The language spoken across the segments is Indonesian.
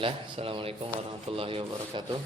Bismillah. Assalamualaikum warahmatullahi wabarakatuh.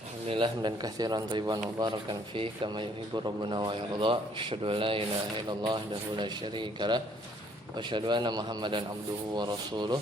Alhamdulillah dan katsiran thayyiban mubarakan fi kama yuhibbu rabbuna wa yarda. Asyhadu an la ilaha illallah wahdahu la syarika lah wa asyhadu anna Muhammadan abduhu wa rasuluh.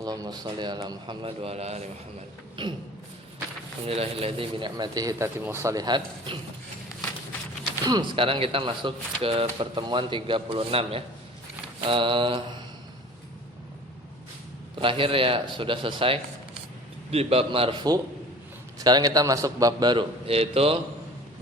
Allahumma shalli ala Muhammad wa ala ali Muhammad. Alhamdulillahilladzi bi ni'matihi tatimmu shalihat. Sekarang kita masuk ke pertemuan 36 ya. Terakhir ya sudah selesai di bab marfu. Sekarang kita masuk bab baru, yaitu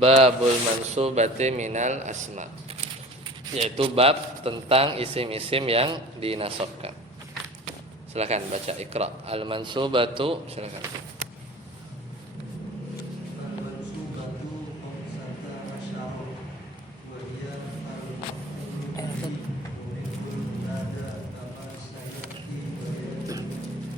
babul mansubati minal asma, yaitu bab tentang isim-isim yang dinasabkan. Silakan baca Iqra. Al mansubatu, silakan.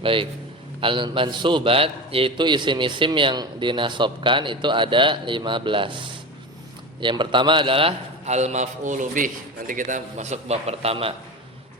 Baik, al-mansubat yaitu isim-isim yang dinasabkan itu ada 15. Yang pertama adalah al-maf'ulu bih. Nanti kita masuk bab pertama.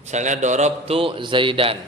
Misalnya darabtu Zaidan.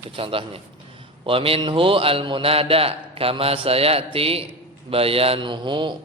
Itu contohnya. Wa minhu al-munada kama sayati bayanuhu,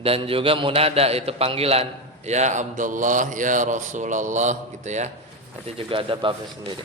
dan juga munada itu panggilan, ya Abdullah, ya Rasulullah gitu ya. Nanti juga ada babnya sendiri.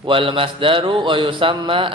Wal masdaru wa yusamma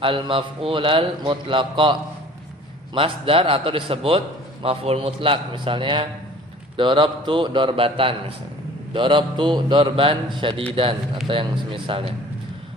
al-maf'ulal mutlaqa. Masdar atau disebut maf'ul mutlak, misalnya darabtu darbatan, darabtu darban syadidan, atau yang semisalnya.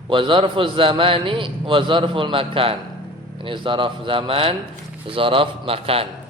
Wa zarfuz zamani wa zarful makan. Ini zarf zaman, zarf makan.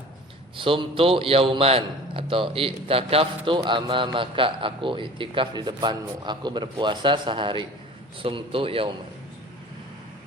Sumtu yauman, atau i'takaftu amamaka, aku i'tikaf di depanmu, aku berpuasa sehari. Sumtu yauman.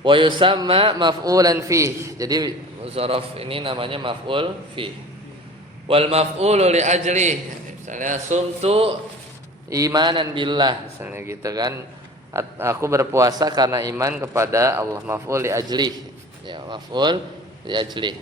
Wa yusamma maf'ulan fih. Jadi zarf ini namanya maf'ul fih. Wal maf'ulu li ajli, misalnya sumtu imanan billah, misalnya gitu kan. Aku berpuasa karena iman kepada Allah, maf'ul li ajli. Ya, maf'ul li ajli.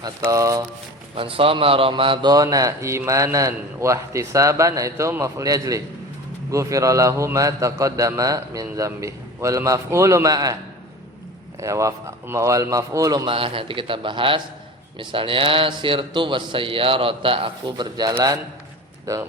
Atau man shoma ramadhana imanan wa ihtisaban, itu maf'ul li ajli. Ghufira lahu ma taqaddama min dzambi. Wal maf'ulu ma'ah. Ya, wal maf'ulu ma'ah nanti kita bahas. Misalnya sirtu wasayyarata, aku berjalan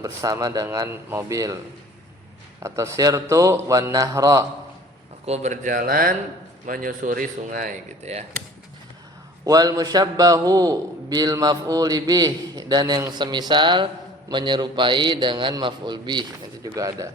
bersama dengan mobil. Atau sirtu wan nahra, aku berjalan menyusuri sungai gitu ya. Wal musyabbahu bil maf'uli bih, dan yang semisal menyerupai dengan maf'ul bih, nanti juga ada.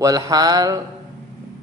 Wal hal,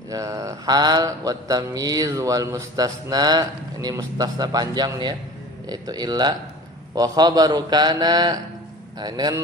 ya, hal wat tamyiz wal mustasna, ini mustasna panjang nih ya, yaitu illa. Wa khabaru kana, nah ini kan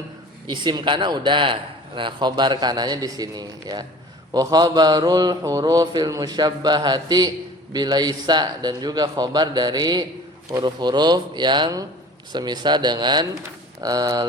isim kana udah. Nah, khabar kananya di sini ya. Wa khabarul hurufil musyabbahati bilaisa, dan juga khabar dari huruf-huruf yang semisal dengan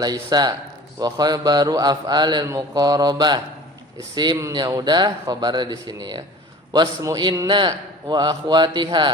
laisa. Wa khabaru af'alil muqarabah, isimnya udah, khabarnya di sini ya. Wasmu inna wa akhwatiha,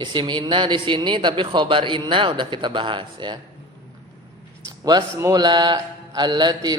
isim inna di sini tapi khabar inna udah kita bahas ya. Wasmula allati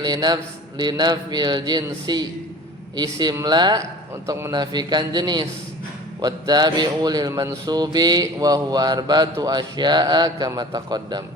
linafil jinsi, isim la untuk menafikan jenis. Wattabi'u lil mansubi wa huwa arba'atu asya'a kama taqaddam,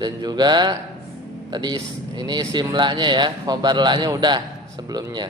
dan juga tadi ini isim la-nya ya, khabar la-nya udah sebelumnya.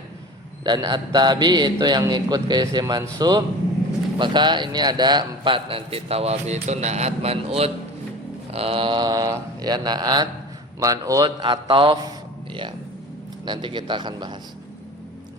Dan at-tabi itu yang ikut ke isim mansub, Maka ini ada 4 nanti tawabi itu naat, man'ut, ya naat, man'ut, atof, ya. Nanti kita akan bahas.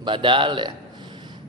Badal ya.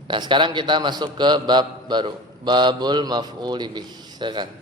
Nah, sekarang kita masuk ke bab baru. Babul maf'uli bih. Silakan.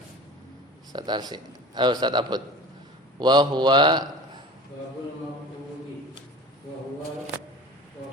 Ustaz Arsi. Ustaz Apud. Wa huwa babul maf'uli wa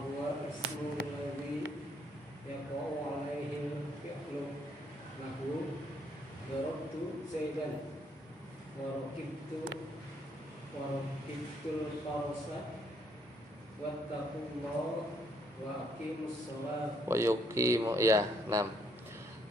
huwa ismul ladzi yaqa'u 'alaihi al-fi'lu lahu darabtu zaidan wa rakibtul farsa wattaqullaha wa aqimus shalah wa yuqimu ya 6.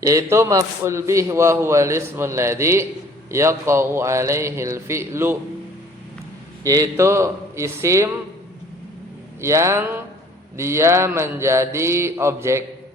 Yaitu maf'ul bih wa huwa ismul ladzi yaqa'u 'alaihi al-fi'lu, yaitu isim yang dia menjadi objek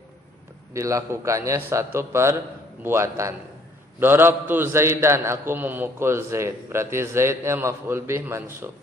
dilakukannya satu perbuatan. Darabtu Zaidan, aku memukul Zaid. Berarti Zaidnya maf'ul bih mansub.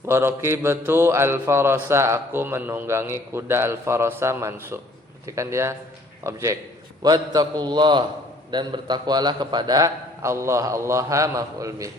Wa raqibtu al-farasa, aku menunggangi kuda al-farasa mansub. Berarti kan dia objek. Wattaqullah, dan bertakwalah kepada Allah. Allaha maf'ul bih.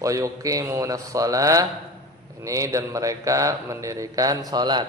Wa yuqimunas shalah, ini dan mereka mendirikan salat.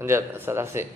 Lanjut Asy-Syafi'i.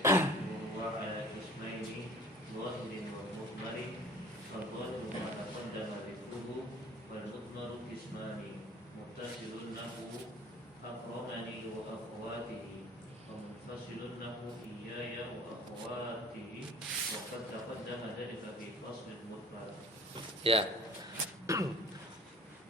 Ya.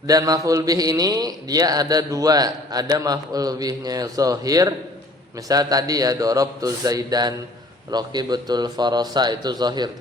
Dan maf'ul bih ini dia ada 2. Ada maf'ul bihnya zahir. Misal tadi ya darabtu Zaidan, raqibatul farasa, itu zahir.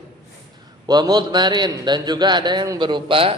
Wa mudmarin, dan juga ada yang berupa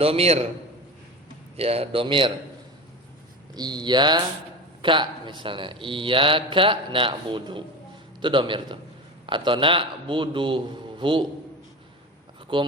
domir. Ya, domir. Iyyaka misalnya. Iyyaka na'budu. Itu domir tuh. Atau na'buduhu, aku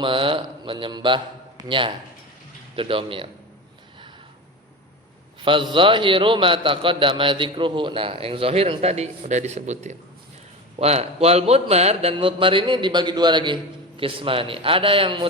menyembahnya, itu domir. Fazahiru ma taqaddama dzikruhu. Nah, yang zahir yang tadi udah disebutin. Wal mudmar, dan mudmar ini dibagi 2 lagi. Kismani. Ada yang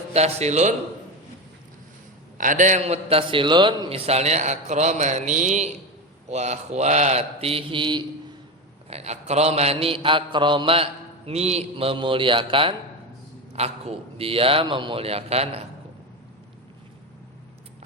muttasilun, misalnya akramani wa akhwatihi. Akramani memuliakan aku, dia memuliakan aku.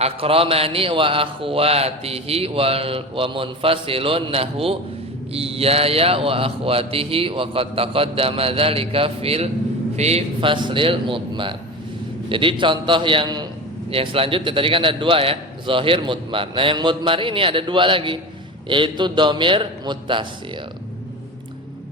Akramani wa akhwatihi wa munfasilun nahu iyaya wa akhwatihi wa qad taqaddama dzalika fi faslil mudmar. Jadi contoh yang selanjutnya tadi kan ada 2 ya, zahir, mudmar. Nah, yang mudmar ini ada 2 lagi, yaitu domir muttasil.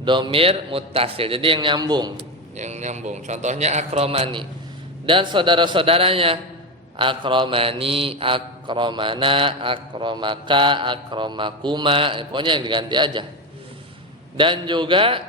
Domir muttasil. Jadi yang nyambung. Contohnya akramani dan saudara-saudaranya. Akramani, akramana, akramaka, akramakuma, pokoknya yang diganti aja. Dan juga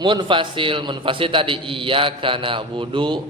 munfasil tadi iyyaka na'budu,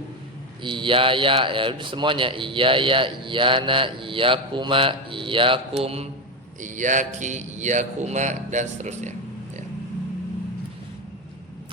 iyaya, ya itu semuanya, iyaya, iyana, iyakuma, iyakum, iyaki, iyakuma, dan seterusnya ya.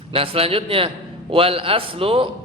Nah, selanjutnya wal aslu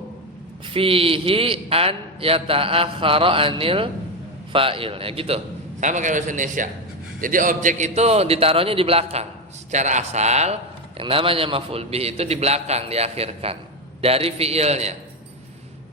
fihi an yata'akhkhara anil fa'il, ya gitu. Sama kayak bahasa Indonesia. Jadi objek itu ditaruhnya di belakang. Secara asal yang namanya maf'ul bih itu di belakang, diakhirkan dari fiilnya.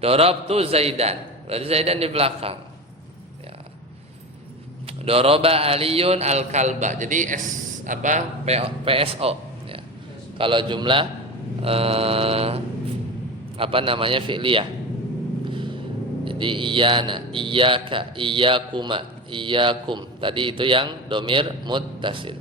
Darabtu Zaidan, berarti Zaidan di belakang. Ya. Daraba Aliyun al-kalba. Jadi PSO ya. Kalau jumlah fi'liyah. Jadi iyana, iyyaka, iyyakuma, iyyakum. Tadi itu yang domir muttasil,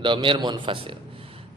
domir munfasil.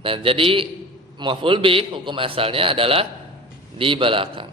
Nah, jadi maf'ul bih hukum asalnya adalah di belakang.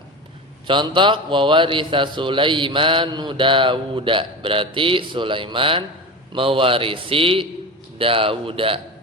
Contoh wa waritha Sulaimanu Dauda, berarti Sulaiman mewarisi Dauda.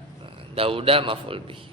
Dauda maf'ul bih.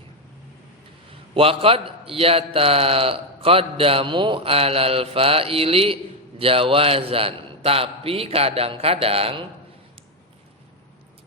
Wa qad yataqaddamu 'alal fa'ili jawazan, tapi kadang-kadang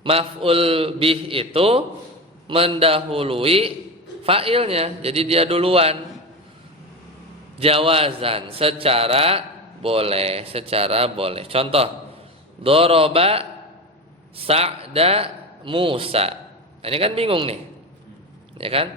maf'ul bih itu mendahului fa'ilnya, jadi dia duluan. jawazan, secara boleh. Contoh, doroba Sa'da Musa. Ini kan bingung nih. Ya kan?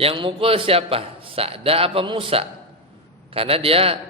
Yang mukul siapa? Sa'da apa Musa? Karena dia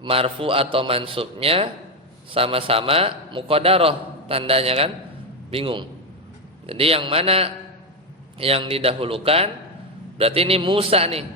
marfu atau mansubnya sama-sama muqaddarah tandanya kan? Bingung. Jadi yang mana yang didahulukan? Berarti ini Musa nih.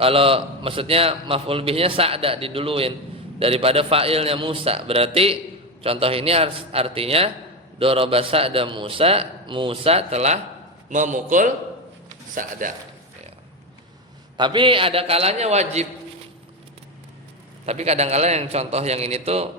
Kalau maksudnya maf'ul bihnya Sa'da diduluin daripada fa'ilnya Musa. Berarti contoh ini artinya doroba Sa'da Musa, Musa telah memukul Sa'da. Ya. Tapi ada kalanya wajib. Tapi kadang-kala yang contoh yang ini tuh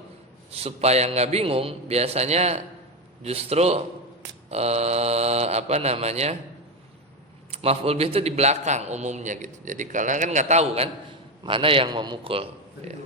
supaya nggak bingung, biasanya justru maf'ul bih itu di belakang umumnya gitu. Jadi kalian kan nggak tahu kan mana yang memukul. Ya.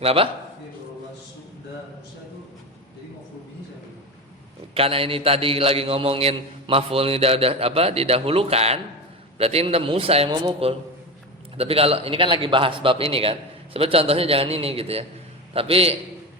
Kenapa? Karena ini tadi lagi ngomongin maf'ul didahulukan, berarti ini Musa yang memukul. Tapi kalau ini kan lagi bahas bab ini kan, sebenarnya contohnya jangan ini gitu ya. Tapi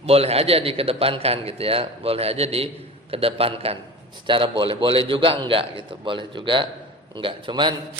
boleh aja dikedepankan gitu ya, boleh aja dikedepankan. Secara boleh juga enggak gitu, boleh juga enggak. Cuman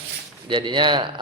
jadinya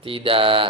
tidak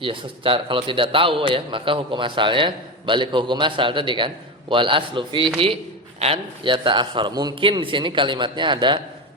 ya secara, kalau tidak tahu ya maka hukum asalnya balik ke hukum asal tadi kan, wal aslu fihi an yata'akhkhar. Mungkin di sini kalimatnya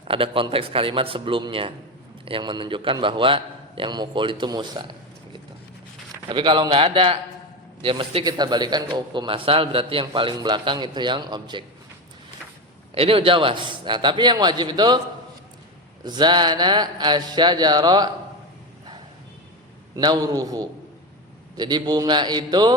ada konteks kalimat sebelumnya yang menunjukkan bahwa yang mukul itu Musa gitu. Tapi kalau nggak ada, ya mesti kita balikan ke hukum asal, berarti yang paling belakang itu yang objek. Ini ujawas. Nah, tapi yang wajib itu zana asyajara nauruhu. Jadi bunga itu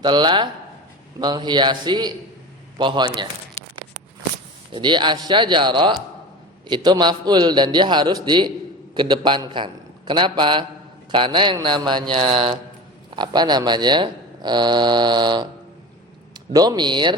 telah menghiasi pohonnya. Jadi asyajara itu maf'ul dan dia harus dikedepankan. Kenapa? Karena yang namanya domir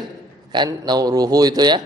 kan nauruhu itu ya,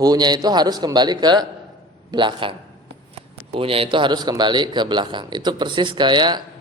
hu-nya itu harus kembali ke belakang. Hu-nya itu harus kembali ke belakang. Itu persis kayak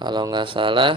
kalau nggak salah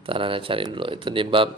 Tarana cari dulu itu di bab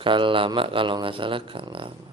kalama, kalau nggak salah kalama.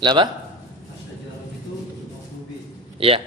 Kenapa? Iya.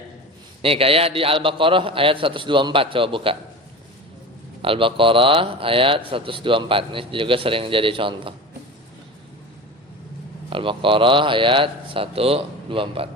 Nih kayak di Al-Baqarah ayat 124, coba buka. Al-Baqarah ayat 124. Ini juga sering jadi contoh. Al-Baqarah ayat 124.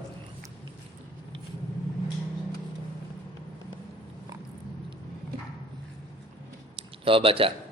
Coba baca.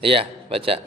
Iya, baca.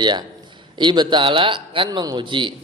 Iya. Ibtala kan menguji.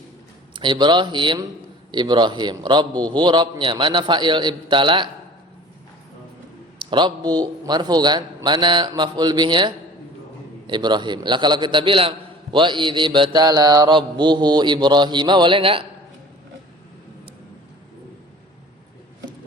Ibrahim. Rabbuhu, Rabbnya. Mana fa'il ibtala? Rabbu, marfu kan? Mana maf'ul bihnya? Ibrahim. Lah kalau kita bilang wa idzi batala rabbuhu Ibrahim, boleh enggak?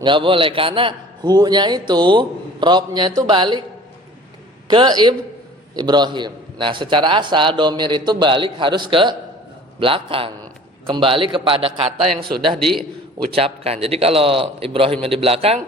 Enggak boleh karena hu-nya itu, Rabb-nya itu balik ke Ibrahim. Nah, secara asal domir itu balik harus ke belakang, kembali kepada kata yang sudah diucapkan. Jadi kalau Ibrahimnya di belakang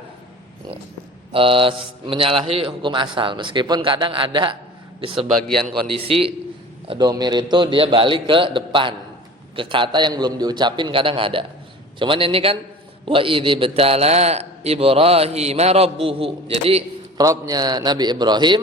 menyalahi hukum asal, meskipun kadang ada di sebagian kondisi domir itu dia balik ke depan, ke kata yang belum diucapin kadang ada. Cuman ini kan wa idzi batala Ibrahim rabbuhu. Jadi Rabbnya Nabi Ibrahim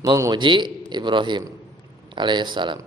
menguji Ibrahim alaihissalam.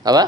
Apa?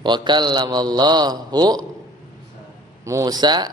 Wa kallamallahu Musa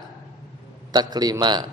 taklima.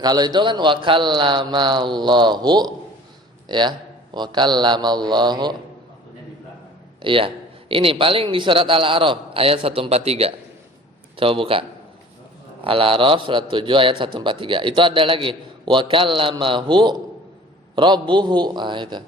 Kalau itu kan wa kallamallahu ya, wa kallamallahu. Iya. Ini paling di surat Al-A'raf ayat 143. Coba buka. Al-A'raf surat 7 ayat 143. Itu ada lagi wa kallamahu rabbuhu. Ah itu.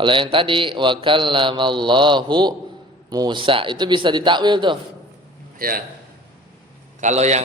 Kalau yang tadi wa kallamallahu Musa itu bisa ditakwil tuh. Ya. Kalau yang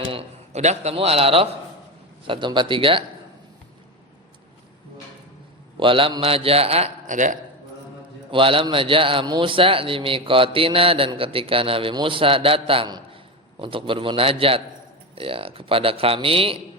udah ketemu Al-A'raf 143 walamma jaa ada walamma jaa Musa limiqatina, dan ketika Nabi Musa datang untuk bermunajat ya kepada kami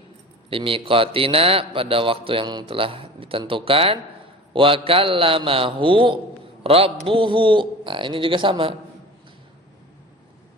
limiqatina pada waktu yang telah ditentukan, wa kallamahu rabbuhu. Nah, ini juga sama.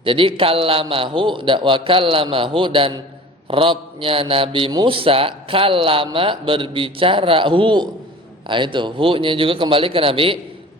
Jadi kallamahu wa kallamahu, dan Robnya Nabi Musa kallama berbicara hu. Nah itu hu-nya juga kembali ke Nabi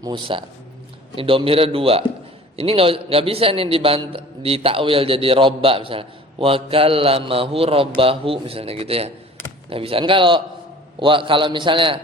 Musa. Ini domirnya 2. Ini nggak bisa ini ditakwil jadi robba misalnya. Wa kallamahu rabbahu misalnya gitu ya. Nggak bisa. Kalau misalnya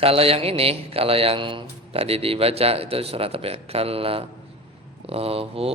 kalau yang ini, kalau yang tadi dibaca itu surat apa ya? Kallahu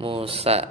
Musa.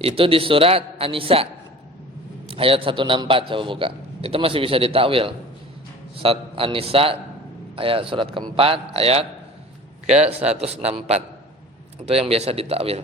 Itu di surat An-Nisa ayat 164, coba buka. Itu masih bisa ditakwil. Surat An-Nisa ayat surat keempat ayat ke 164. Itu yang biasa ditakwil.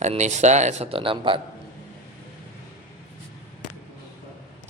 An-Nisa ayat 164.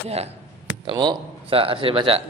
Ya, kamu saya baca.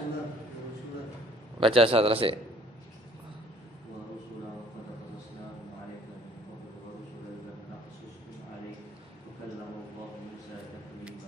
Baca surat Al-Asy.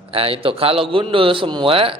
Nah itu kalau gundul semua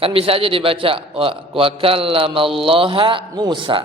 kan bisa aja dibaca wa kallamallaha Musa.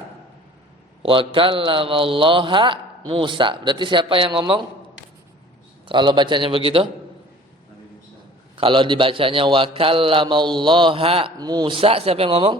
Wa kallamallaha Musa. Berarti siapa yang ngomong? Kalau bacanya begitu? Kalau dibacanya wa kallamallaha Musa, siapa yang ngomong?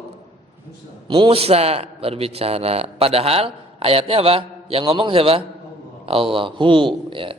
Musa berbicara. Padahal ayatnya apa? Yang ngomong siapa? Allahu ya.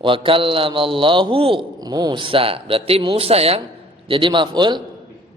Wa kallamallahu Musa. Berarti Musa yang jadi maf'ul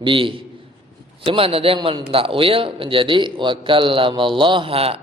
bih. Cuman ada yang mentakwil menjadi wa kallamallaha,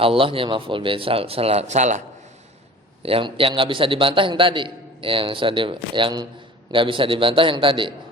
Allahnya maf'ul bih. Salah. Yang enggak bisa dibantah yang tadi. Yang nggak bisa dibantah yang tadi.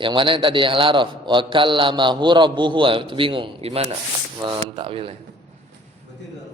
Yang mana yang tadi yang Al-A'raf? Wa kallamahu rabbuhu. Itu bingung gimana mentakwilnya. Berarti ada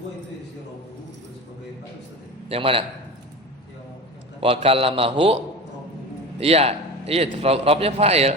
dua itu isi rabbuhu sebagai fa'il. Yang mana? Wa kallamahu. Iya, itu robnya fa'il.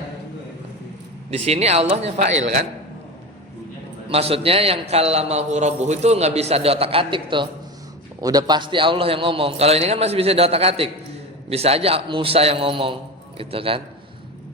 Di sini Allahnya fa'il kan? Maksudnya yang kallamahu rabbuhu itu nggak bisa diotak-atik tuh. Udah pasti Allah yang ngomong. Kalau ini kan masih bisa diotak-atik. Bisa aja Musa yang ngomong, gitu kan?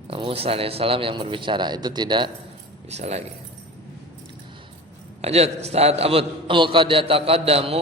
Musa alaihissalam yang berbicara, itu tidak bisa lagi. Lanjut, Ustaz Abud. Wa qad yataqaddamu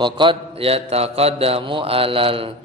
wa qad yataqaddamu alal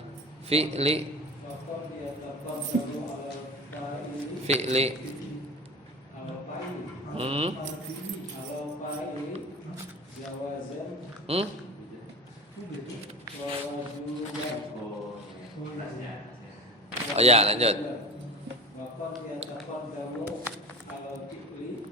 fi'li Oh ya, lanjut. Waqad yataqaddamu ala fi'li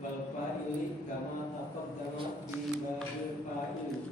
wal fa'ili kama taqaddama di babil fa'il.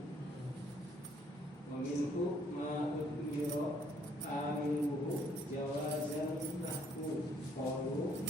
Wa minhu ma udmira amiluhu jawazan nahwu qalu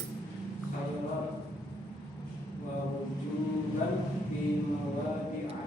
khairan wa wujuban fi mawadi'ah.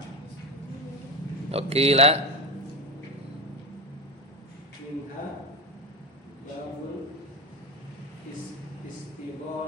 Oke lah.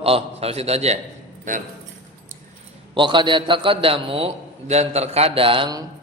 Oh, sampai situ aja. Nah. Wa qad yataqaddamu, dan terkadang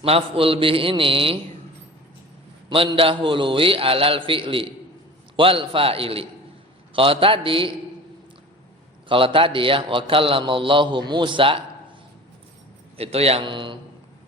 maf'ul bih ini mendahului alal fi'li wal fa'ili. Kalau tadi ya wa kallamallahu Musa itu yang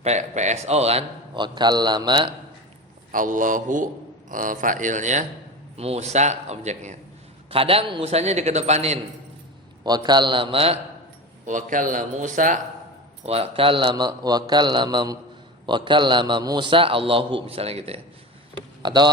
PSO kan, wa kallama Allahu fa'ilnya, Musa objeknya. Kadang Musanya dikedepanin. Wa kallama Musa wa kallama Musa Allahu misalnya gitu ya. Atau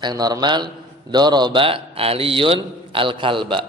yang normal doroba aliyun al-kalba.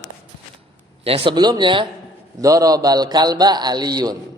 Yang sebelumnya dorobal kalba aliyun.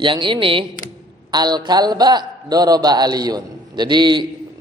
Yang ini al-kalba doroba aliyun. Jadi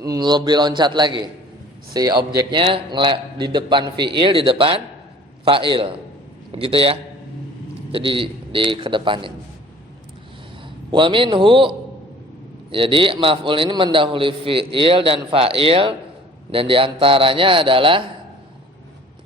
lebih loncat lagi. Si objeknya di depan fiil, di depan fa'il. Begitu ya. Jadi di kedepannya. Wa minhu, jadi maf'ul ini mendahului fi'il dan fa'il, dan diantaranya adalah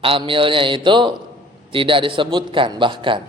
amilnya itu tidak disebutkan bahkan.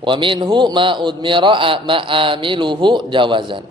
Wa minhu ma udmira ma'amiluhu jawazan.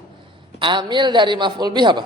Amil dari maf'ul bih apa?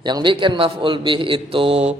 Yang bikin maf'ul bih itu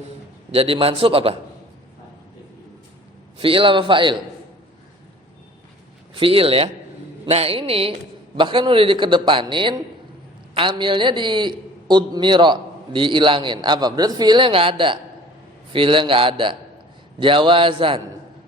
jadi mansub apa? Fi'il apa fa'il? Fi'il ya. Nah ini bahkan udah dikedepanin, amilnya di udmiro, diilangin. Apa? Berarti fi'ilnya nggak ada. Fi'ilnya nggak ada. Jawazan,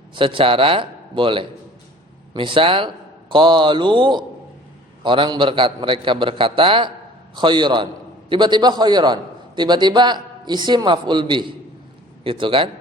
secara boleh. Misal qalu, mereka berkata khairan. Tiba-tiba khairan. Tiba-tiba isim maf'ul bih. Gitu kan?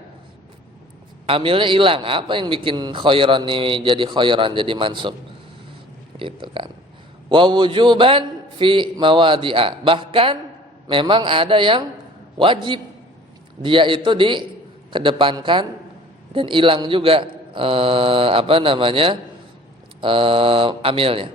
Amilnya hilang. Apa yang bikin khairan ini jadi khairan, jadi mansub? Gitu kan. Wa wujuban fi mawadi'a. Bahkan memang ada yang wajib dia itu dikedepankan dan hilang juga amilnya.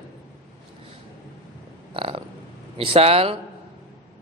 Nah, misal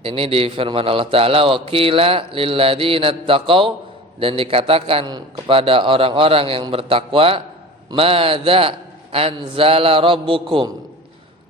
ini di firman Allah Ta'ala wa qila lil ladzina taqau, dan dikatakan kepada orang-orang yang bertakwa, madza anzala rabbukum,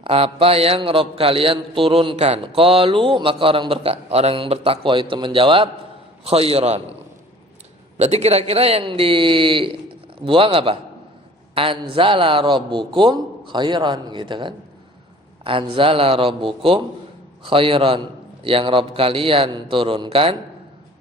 apa yang Rabb kalian turunkan. Qalu, maka orang yang bertakwa itu menjawab khairan. Berarti kira-kira yang dibuang apa? Anzala rabbukum khairan, gitu kan? Anzala rabbukum khairan, yang Rabb kalian turunkan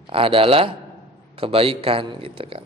adalah kebaikan, gitu kan.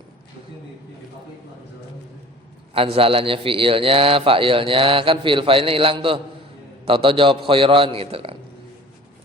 Anzalanya fiilnya, fa'ilnya kan fiil fa'ilnya hilang tuh. Tahu-tahu jawab khairan, gitu kan.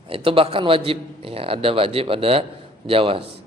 Itu bahkan wajib ya, ada wajib, ada jawaz.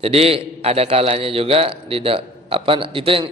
Jadi ada kalanya juga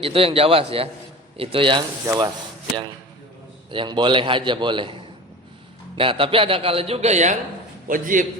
itu yang jawaz ya. Itu yang jawaz, yang boleh aja boleh. Nah, tapi ada kala juga yang wajib.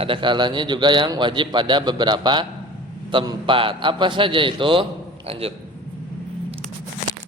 Ada kalanya juga yang wajib pada beberapa tempat. Apa saja itu? Lanjut.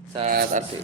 Saat arti.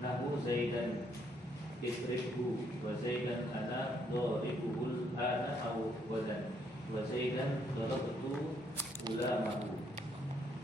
Nahu Zaidan idribhu wa Zaidan ana dharibuhul ana au wadan wa Zaidan darabtu ulamahu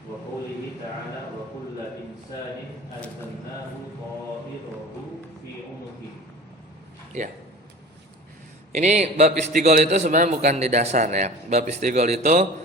wa qawlihi ta'ala wa kullu insanin alzamnahu ta'irahu fi unuqi. Ya. Ini bab istigol itu sebenarnya bukan di dasar ya. Bab istigol itu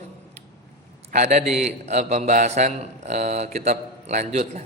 ada di pembahasan kitab lanjut lah.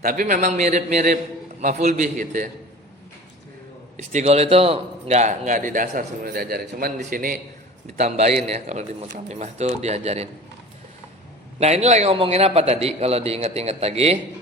Tapi memang mirip-mirip maf'ul bih gitu ya. Istigol itu enggak di dasar sebenarnya diajarin. Cuman di sini ditambahin ya, kalau di mutamimah tuh diajarin. Nah, ini lagi ngomongin apa tadi? Kalau diingat-ingat lagi,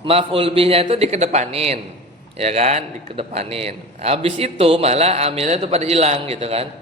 maf'ul bihnya itu dikedepanin, ya kan? Dikedepanin. Habis itu malah amilnya itu pada hilang gitu kan.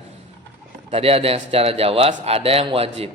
Tadi ada yang secara jawaz, ada yang wajib.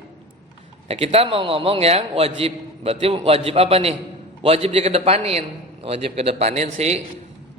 Nah, kita mau ngomong yang wajib. Berarti wajib apa nih? Wajib dikedepanin si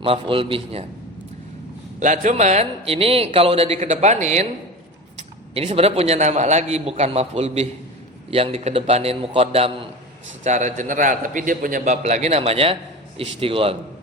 maf'ul bihnya. Lah cuman ini kalau udah dikedepanin, ini sebenarnya punya nama lagi, bukan maf'ul bih yang dikedepanin muqaddam secara general, tapi dia punya bab lagi namanya istighol.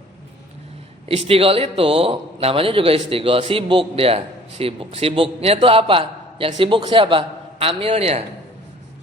Istighol itu namanya juga istighol, sibuk dia, sibuk. Sibuknya tuh apa? Yang sibuk siapa? Amilnya.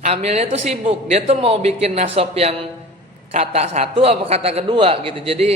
Amilnya tuh sibuk. Dia tuh mau bikin nasab yang kata satu apa kata kedua gitu. Jadi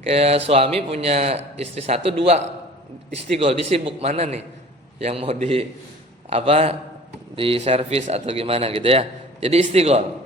kayak suami punya istri satu, dua, istighol, disibuk mana nih yang mau di di servis atau gimana gitu ya. Jadi istighol.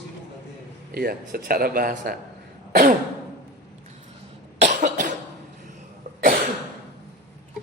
Sibuk katanya. Iya, secara bahasa.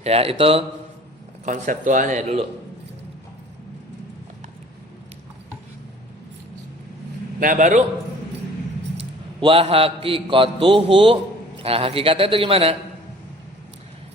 Ya, itu konseptualnya dulu. Nah, baru wa haqiqatuhu. Nah, hakikatnya itu gimana?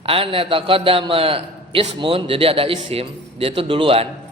An yataqaddama ismun, jadi ada isim, dia itu duluan.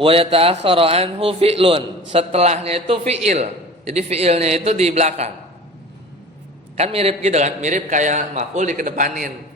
Wa yata'akhkharu anhu fi'lun, setelahnya itu fi'il. Jadi fi'ilnya itu di belakang. Kan mirip gitu kan? Mirip kayak maf'ul dikedepanin.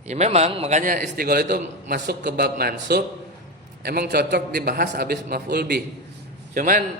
Ya memang makanya istighol itu masuk ke bab mansub. Emang cocok dibahas habis maf'ul bih. Cuman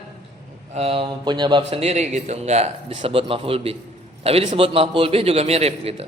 punya bab sendiri gitu, enggak disebut maf'ul bih. Tapi disebut maf'ul bih juga mirip gitu.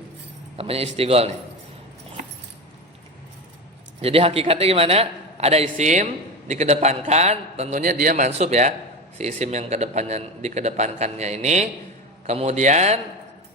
Namanya istighol nih. Jadi hakikatnya gimana? Ada isim dikedepankan, tentunya dia mansub ya. Si isim yang dikedepankannya ini. Kemudian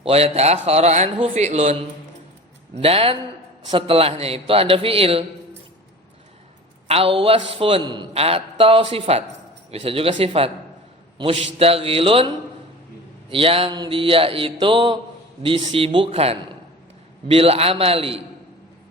wa yata'akhkharu anhu fi'lun. Dan setelahnya itu ada fi'il. Aw wasfun atau sifat. Bisa juga sifat. Mustaghilun yang dia itu disibukkan bil amali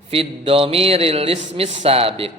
fid dhamiril ismis sabiq.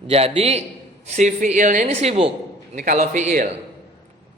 Jadi si fi'ilnya ini sibuk. Ini kalau fi'il.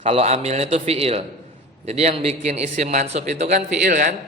Kalau amilnya itu fi'il. Jadi yang bikin isim mansub itu kan fi'il kan?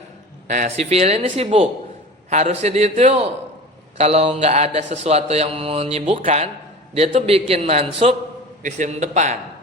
Nah, si fi'il ini sibuk. Harusnya dia itu kalau nggak ada sesuatu yang menyibukkan, dia tuh bikin mansub isim depan.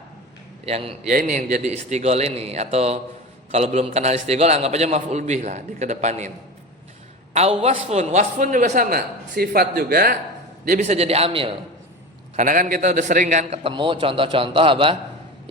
Yang ya ini yang jadi istighol ini, atau kalau belum kenal istighol anggap aja maf'ul bih lah dikedepanin. Aw wasfun, wasfun juga sama, sifat juga dia bisa jadi amil. Karena kan kita udah sering kan ketemu contoh-contoh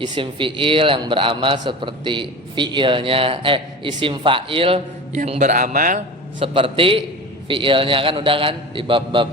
isim fi'il yang beramal seperti fi'ilnya, isim fa'il yang beramal seperti fi'ilnya, kan udah kan di bab-bab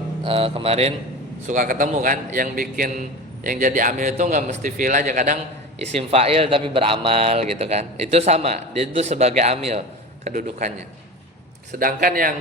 kemarin suka ketemu kan, yang bikin yang jadi amil itu nggak mesti fi'il aja, kadang isim fa'il tapi beramal gitu kan. Itu sama, dia itu sebagai amil kedudukannya. Sedangkan yang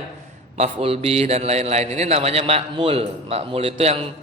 maf'ul bih dan lain-lain ini namanya ma'mul. Ma'mul itu yang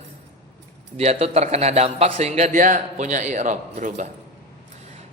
dia tuh terkena dampak sehingga dia punya i'rab, berubah.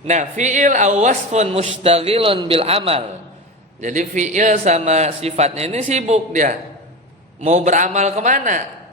Nah, fi'il aw wasfun mustaghilun bil amal. Jadi fi'il sama sifatnya ini sibuk dia. Mau beramal kemana?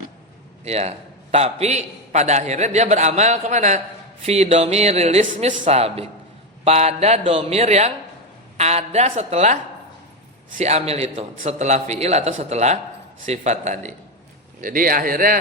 Ya, tapi pada akhirnya dia beramal kemana? Fi dhamiril ismis sabiq. Pada domir yang ada setelah si amil itu, setelah fi'il atau setelah sifat tadi. Jadi akhirnya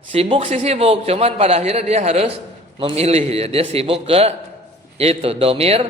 sibuk, cuman pada akhirnya dia harus memilih ya. Dia sibuk ke yaitu domir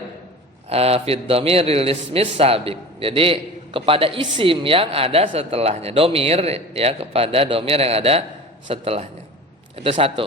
fid dhamiril ismis sabiq. Jadi kepada isim yang ada setelahnya. Domir ya, kepada domir yang ada setelahnya. Itu satu.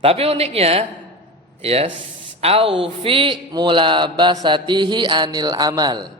Tapi uniknya ya, au fi mulabasatihi anil amal.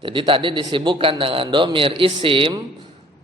Jadi tadi disibukkan dengan domir isim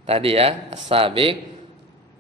tadi ya, as-sabiq,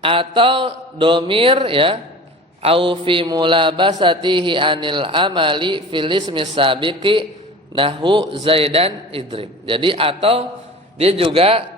atau domir ya, au fi mulabasatihi anil amali fil ismi sabiqi nahu zaidan idrib. Jadi atau dia juga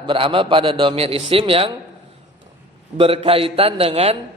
beramal pada domir isim yang berkaitan dengan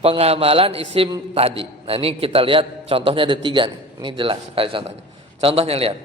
pengamalan isim tadi. Nah, ini kita lihat contohnya ada 3 nih. Ini jelas sekali contohnya. Contohnya lihat.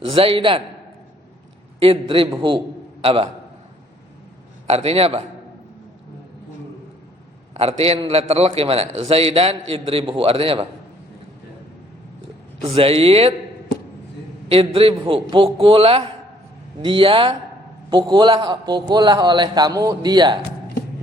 Zaidan idribhu. Apa? Artinya apa? Artiin letter lock gimana? Zaidan idribhu. Artinya apa? Zaid idribhu. Pukulah dia, pukulah oleh kamu dia.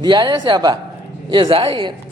Dianya siapa? Ya Zaid.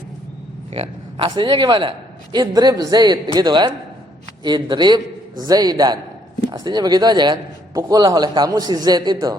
Kan? Aslinya gimana? Idrib Zaid gitu kan? Idrib Zaidan. Aslinya begitu aja kan? Pukullah oleh kamu si Zaid itu.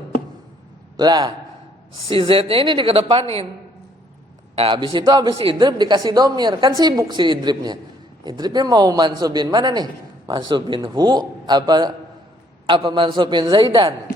Lah, si Z-nya ini dikedepanin. Nah, habis idrib dikasih domir. Kan sibuk si idribnya. Idribnya mau mansubin mana nih? Mansubin hu apa mansubin Zaidan?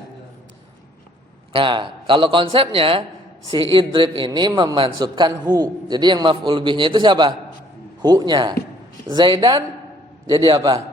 Nah, kalau konsepnya si idrib ini memansubkan hu. Jadi yang maf'ul bihnya itu siapa? Hu-nya. Zaidan jadi apa?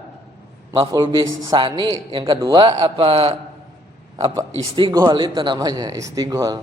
Maf'ul bih sani yang kedua apa istigol itu namanya, istigol.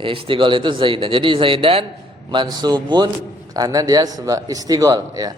Ya, istigol itu Zaidan. Jadi Zaidan mansubun karena dia istigol ya.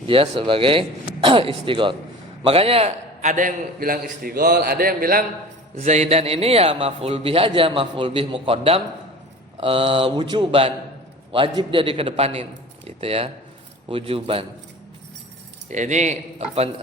Dia sebagai istigol. Makanya ada yang bilang istigol, ada yang bilang Zaidan ini ya maf'ul bih aja, maf'ul bih muqaddam wujuban. Wajib dia dikedepanin gitu ya. Wujuban. Ya, ini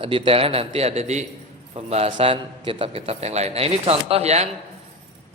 detailnya nanti ada di pembahasan kitab-kitab yang lain. Nah, ini contoh yang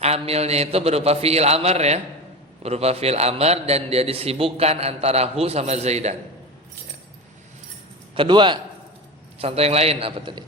amilnya itu berupa fi'il amar ya. Berupa fi'il amar dan dia disibukkan antara hu sama Zaidan. Kedua, contoh yang lain apa tadi?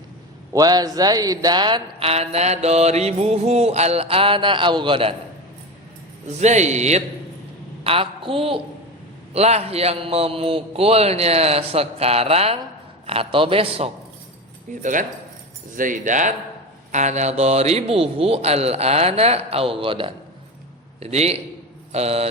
Wa Zaidan ana doribuhu al-ana aw ghadan. Zaid, aku lah yang memukulnya sekarang atau besok. Gitu kan? Zaidan ana doribuhu al-ana aw ghadan. Jadi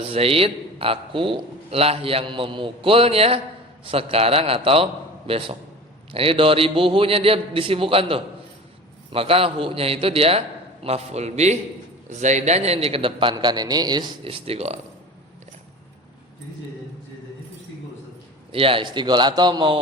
Zaid, aku lah yang memukulnya sekarang atau besok. Ini doribuhu-nya dia disibukkan tuh. Maka hu-nya itu dia maf'ul bih, Zaidannya yang dikedepankan ini istigol. Jadi Zaidan itu istigol, Ustaz. Ya, istigol atau mau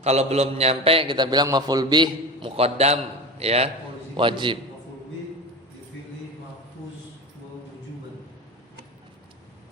kalau belum nyampe kita bilang maf'ul bih muqaddam ya, wajib. Maf'ul bih dipilih mahfuz wujuban.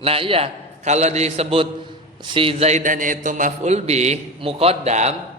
Nah, iya, kalau disebut si Zaidannya itu maf'ul bih muqaddam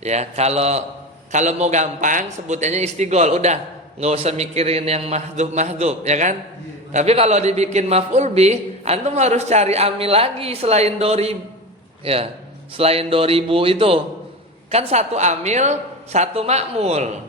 ya, kalau mau gampang sebutannya istigol, udah nggak usah mikirin yang mahdhuf ya kan? Tapi kalau dibikin maf'ul bih, antum harus cari amil lagi selain dorib. Ya, selain doribu itu. Kan satu amil, satu makmul.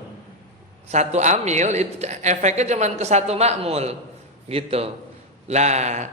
Satu amil itu efeknya cuma ke satu makmul. Gitu. Lah,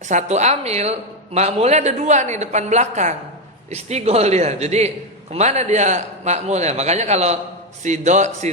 satu amil, makmulnya ada dua nih depan belakang. Istigol dia. Jadi kemana dia makmulnya? Makanya kalau si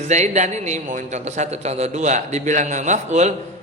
Zaidan ini mau contoh satu, contoh dua, dibilang maf'ul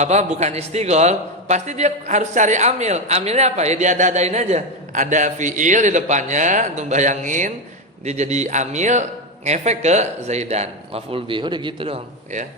bukan istigol, pasti dia harus cari amil. Amilnya apa? Ya dia adain aja. Ada fiil di depannya, antum bayangin dia jadi amil ngefek ke Zaidan, maf'ul bih, udah gitu dong ya.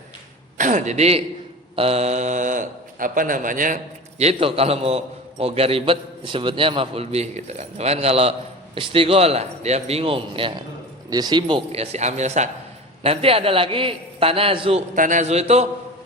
Jadi yaitu kalau mau garibet disebutnya maf'ul bih gitu kan. Cuman kalau istigol lah dia bingung ya. Dia sibuk ya si amil Nanti ada lagi tanazu. Tanazu itu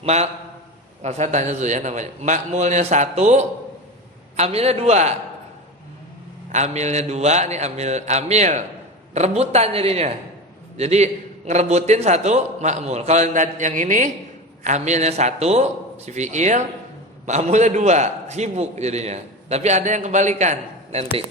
kalau saya tanazu ya namanya. Makmulnya satu, amilnya dua. Amilnya dua nih amil rebutan jadinya. Jadi ngerebutin satu makmul. Kalau yang ini amilnya satu si fiil, makmulnya dua, sibuk jadinya. Tapi ada yang kebalikan nanti.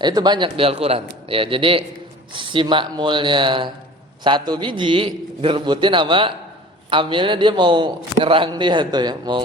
Itu banyak di Al-Qur'an. Ya, jadi si makmulnya satu biji direbutin sama amilnya, dia mau nyerang dia tuh ya, mau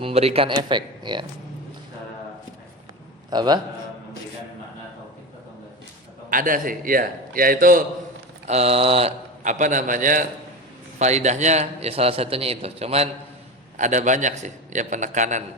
memberikan efek ya. Apa? Memberikan makna taukid atau enggak? Ada sih, ya. Ya itu faidahnya ya salah satunya itu. Cuman ada banyak sih ya penekanan.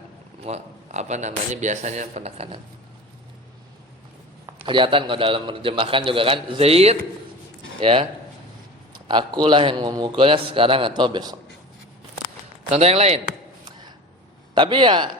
Biasanya penekanan. Kelihatan kalau dalam menerjemahkan juga kan, Zaid ya, akulah yang memukulnya sekarang atau besok. Contoh yang lain. Tapi ya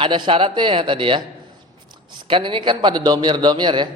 ada syaratnya ya tadi ya. Kan ini kan pada domir ya.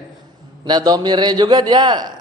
Nah domirnya juga dia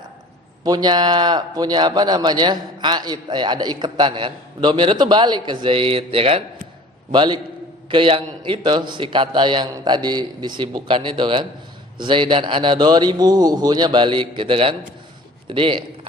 punya aid, ada iketan kan. Domir itu balik ke Zaid ya kan, balik ke yang itu si kata yang tadi disibukkan itu kan. Zaidan ana doribuhu, hu-nya balik gitu kan. Jadi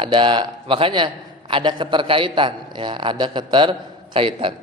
makanya ada keterkaitan ya, ada keterkaitan.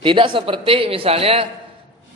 Tidak seperti misalnya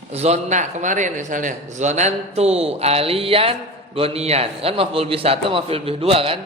zona kemarin misalnya, zonantu aliyan gonian. Kan maf'ul bih 1, maf'ul bih 2 kan?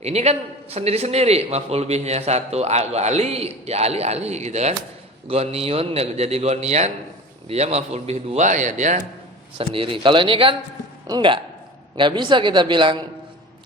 Ini kan sendiri-sendiri. Maf'ul bihnya 1 Ali, ya Ali gitu kan. Goniun ya jadi gonian, dia maf'ul bih 2 ya dia sendiri. Kalau ini kan enggak. Enggak bisa kita bilang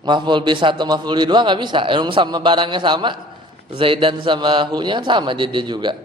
maf'ul bih 1 maf'ul bih 2 enggak bisa. Emang sama barangnya sama. Zaidan sama hu-nya sama dia juga.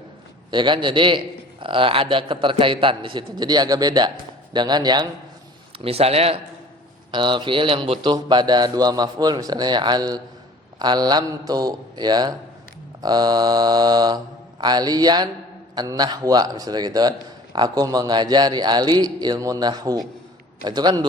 Ya kan? Jadi ada keterkaitan di situ. Jadi agak beda dengan yang misalnya fiil yang butuh pada 2 maf'ul, misalnya alam tu ya aliyan an-nahwa misalnya gitu kan. Aku mengajari Ali ilmu nahwu. Itu kan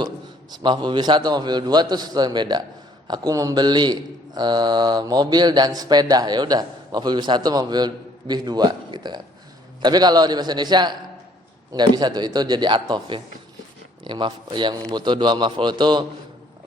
maf'ul bih 1 maf'ul 2 itu sesuatu yang beda. Aku membeli mobil dan sepeda, ya udah maf'ul bih 1 maf'ul bih 2 gitu kan. Tapi kalau di bahasa Indonesia nggak bisa tuh, itu jadi atof ya. Yang butuh 2 maf'ul itu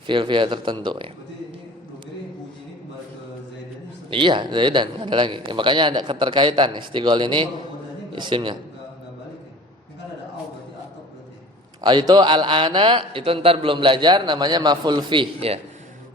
fiil-fiil tertentu ya. Berarti ini domiri bunyi ini kembali ke Zaidannya. Iya, Zaidan ada lagi. Ya, makanya ada keterkaitan istigol ini Kalau kodanya isimnya. nggak balik ya. Ini kan ada au berarti atop berarti. Itu al-ana itu ntar belum belajar namanya maf'ul fih ya.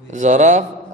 Zaraf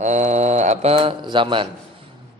zaman.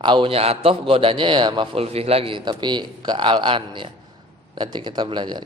Aunya atof, godanya ya maf'ul fih lagi tapi ke al-an ya. Nanti kita belajar.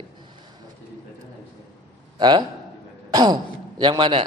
Yang mana?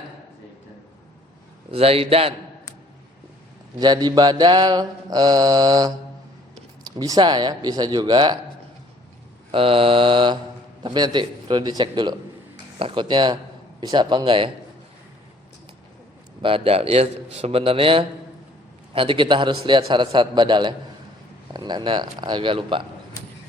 Zaidan. Jadi badal bisa ya, bisa juga. Tapi nanti perlu dicek dulu. Takutnya bisa apa enggak ya? Badal. Ya sebenarnya nanti kita harus lihat syarat-syarat badal ya. Karena agak lupa.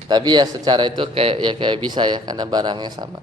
Tapi ya secara itu kayak bisa ya karena barangnya sama.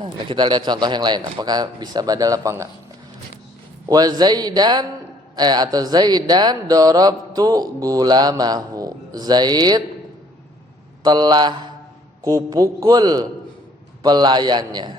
Nah, kita lihat contoh yang lain. Apakah bisa badal apa enggak? Wa Zaidan atau Zaidan darabtu gulamahu. Zaid telah kupukul pelayannya.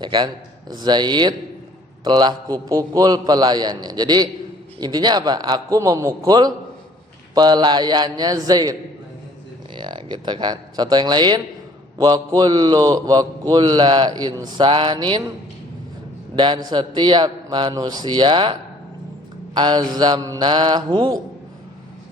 Ya kan? Zaid telah kupukul pelayannya. Jadi intinya apa? Aku memukul pelayannya Zaid. Ya, gitu kan. Contoh yang lain, wa kulla insanin, dan setiap manusia azamnahu,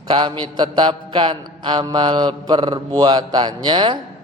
kami tetapkan amal perbuatannya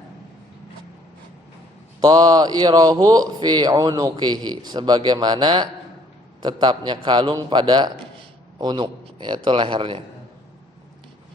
ta'irahu fi unuqihi, sebagaimana tetapnya kalung pada unuk, yaitu lehernya.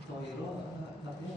Toiro artinya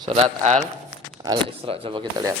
Surat Al-Isra, coba kita lihat.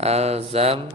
Azamnahu.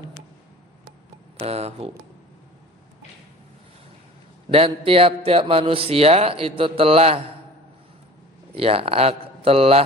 Dan tiap-tiap manusia itu telah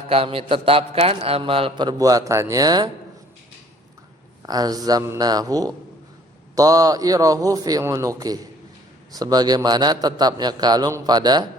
kami tetapkan amal perbuatannya, azamnahu ta'irahu fi unuqih, sebagaimana tetapnya kalung pada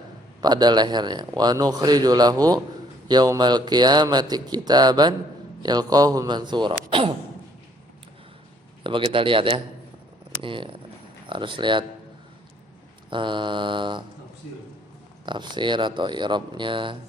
lehernya. Wa nukhriju lahu yaumal qiyamati kitaban yalqahu mansura. Coba kita lihat ya. Ini harus lihat tafsir atau i'rabnya.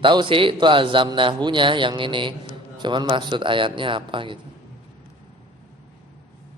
Tahu sih itu azamnahunya yang ini. Cuman maksud ayatnya apa gitu.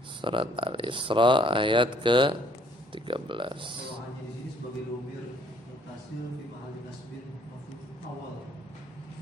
Surat Al-Isra ayat ke-13. kalau hanya di sini sebagai domir mutasil fi mahalli nasbin maf'ul awal.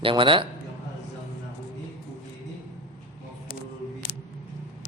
Yang mana? Yang azamnahu ini maf'ul bi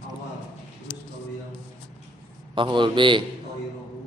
awal. Terus kalau yang Maf'ul bih. Toirohu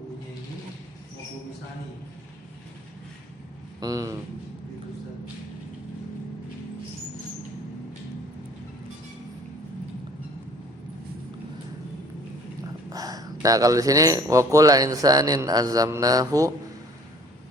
bunyi ini maf'ul bisani. Gitu Ustaz. Nah, kalau di sini wa kullu insanin azamnahu,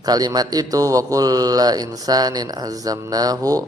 kalimat itu wa kullu insanin azamnahu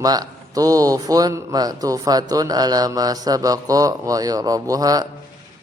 ma'tufatun ala ma sabaqa wa i'rabuha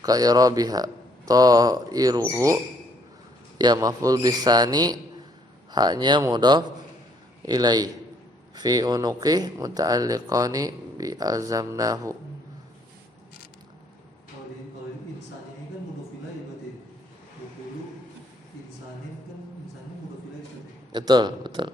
ka i'rabiha ta'iruhu, ya maf'ul bisani, haknya mudhaf ilaih, fi unuqih muta'alliqani bi azamnahu. Betul, betul.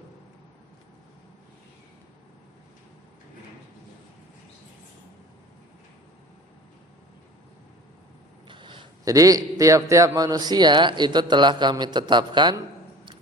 Jadi tiap-tiap manusia itu telah kami tetapkan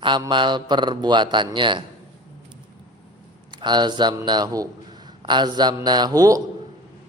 amal perbuatannya. Azamnahu. Azamnahu.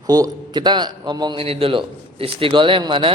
Hu. Kita ngomong ini dulu. Istigholnya yang mana?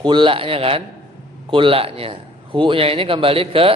Kulaknya kan? Kulaknya. Hu-nya ini kembali ke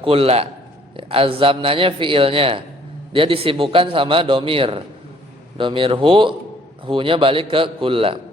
kulak. Azamnanya fiilnya. Dia disibukkan sama domir. Domir hu-nya balik ke kulak.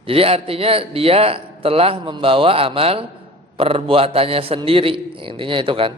Jadi artinya dia telah membawa amal perbuatannya sendiri. Intinya itu kan.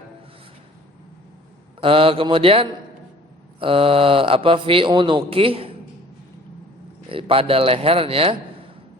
Kemudian fi unuki, pada lehernya.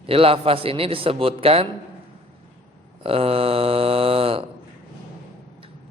Di lafaz ini disebutkan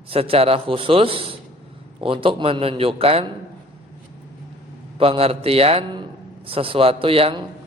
secara khusus untuk menunjukkan pengertian sesuatu yang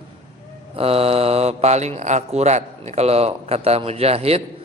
paling akurat. Ini kalau kata Mujahid,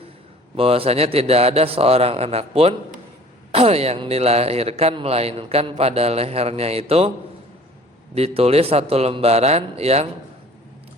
bahwasanya tidak ada seorang anak pun yang dilahirkan melainkan pada lehernya itu ditulis satu lembaran yang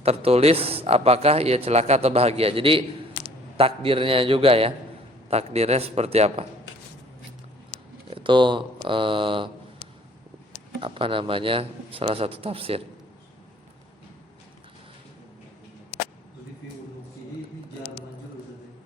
tertulis apakah ia celaka atau bahagia. Jadi takdirnya juga ya, takdirnya seperti apa. Itu salah satu tafsir.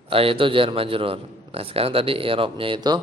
Itu jar majrur. Nah sekarang tadi i'rabnya itu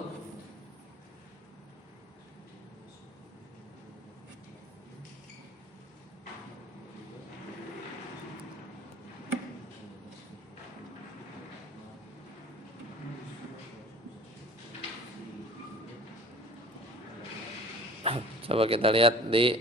coba kita lihat di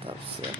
tafsir.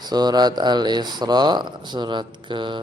Surat Al-Isra, surat ke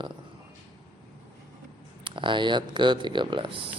ayat ke-13.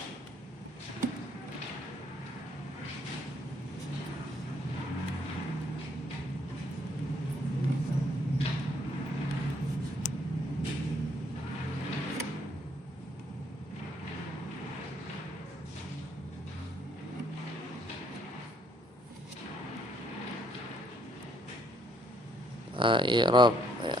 I'rab ya.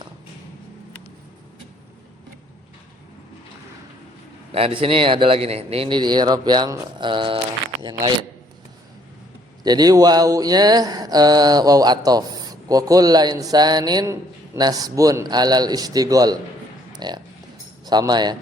Nah di sini ada lagi nih. Ini di i'rab yang lain. Jadi wawunya waw atof. Wa kullu insanin nasbun alal istighol. Ya. Sama ya.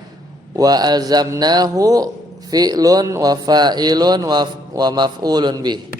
Wa azamnahu fi'lun wa fa'ilun wa maf'ulun bih.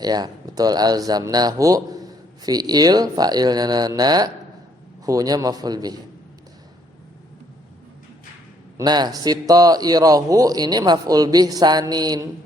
Ya, betul. Azamnahu fi'il, fa'ilnya hu-nya maf'ul bih. Nah, si ta'irahu ini maf'ul bih sanin.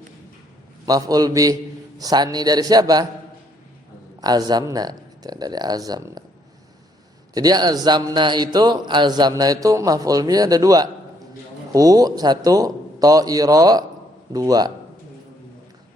Maf'ul bih sani dari siapa? Azamna. Dari azamna. Jadi azamna itu maf'ul bih ada dua. Hu satu, ta'ira dua.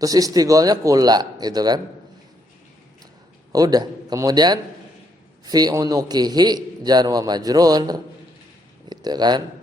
Terus istigholnya kula, gitu kan? Udah. Kemudian fi unukihi jar wa majrur, gitu kan?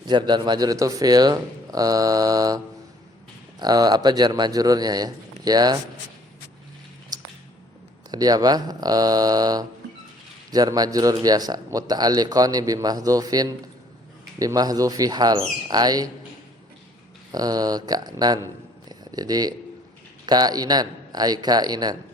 Jar dan majrur itu fi'il jar majrurnya ya. Ya. Tadi apa? Jar majrur biasa. Muta'alliqani bimahdhufi hal. Ka'nan. Jadi kainan, kainan.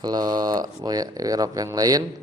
Kalau mau i'rab yang lain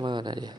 mana dia?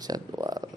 Jadwal.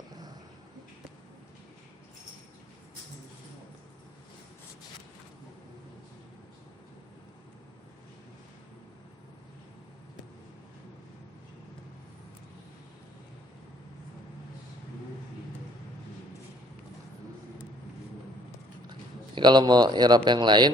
Kalau mau i'rab yang lain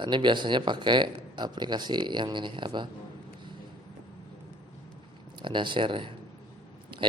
Ini biasanya pakai aplikasi yang ini apa? Ada share ya.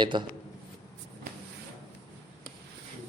Itu.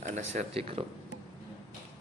Ada share di grup.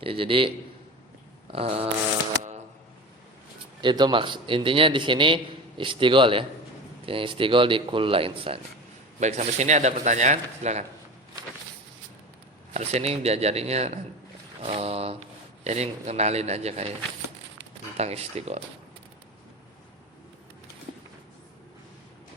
Ya jadi itu intinya di sini istigol ya. Yang istigol di kulla insan. Baik, sampai sini ada pertanyaan? Silakan. Harus ini diajarinya jadi kenalin aja kayak tentang istigol.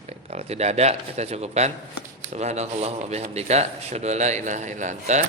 Baik, kalau tidak ada kita cukupkan. Subhanallah wa bihamdika asyhadu an la ilaha illa anta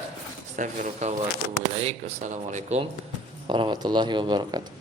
astaghfiruka wa atubu ilaik. Wassalamualaikum warahmatullahi wabarakatuh.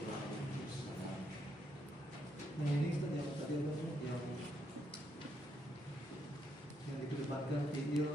Yang ini Ustaz, yang tadi apa tuh yang dikedepankan video